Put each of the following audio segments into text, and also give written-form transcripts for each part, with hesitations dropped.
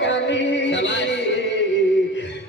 गाली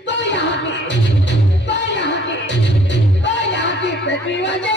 तो यहाँ की पेटी वाजे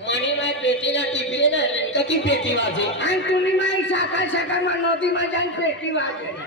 मनी माय पेटी ना टिपली ना कती पेटी वाजे आणि तुम्ही माई साकार नव्हती माझ्या पेटी वाजे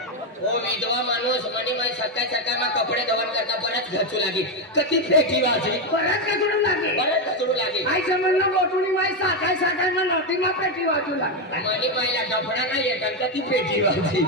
ओ विधवा माणूस मनी माय सकाळ मा कपडे धवण करता परत घचू लागी कती पेटी वाजे परत घचडू लागे आई समजलं गोठुनी माई साकार नव्हती मा पेटी वाजू लागे मनी मायला कपडा नाही येत कती पेटी वाजे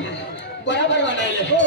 बरोबर म्हणाले हो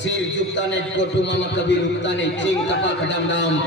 सिर झुकता नहीं कोटू मामा कभी रुकता नहीं चिंग कपा खडम नाम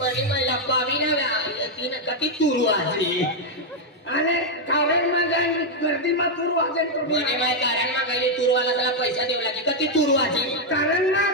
मनी महिला पावी ना तीन कती तुरू आजी आणि कारण माझ्या गर्दी मा तुरू वाजे मनी माय कारण मा गईली तुरवाला त्याला पैसा देऊ लागी कती तुरू आजी कारण ना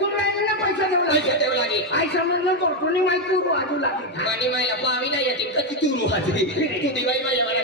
तू राहिले पैसा देऊ लागे आई समजलं गोठुनी माई तुरू वाजू लागे मनी महिला पावी ना येते कती तुरू आजी तू दिवाळी मा येवाला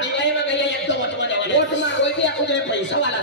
दिवाळी मा गई एक तो वटमा देवाला कोई भी आपको जो पैसा वाला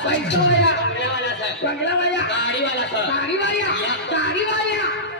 बंगला वाला गाड़ी वाला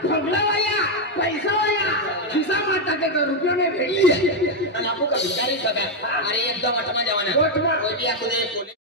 बंगला वाला पैसा वाला हिसाब मत के रुपये में भेज लिया आपको का भिखारी सगा अरे एकदम वटमा जवाना कोई भी आपको दे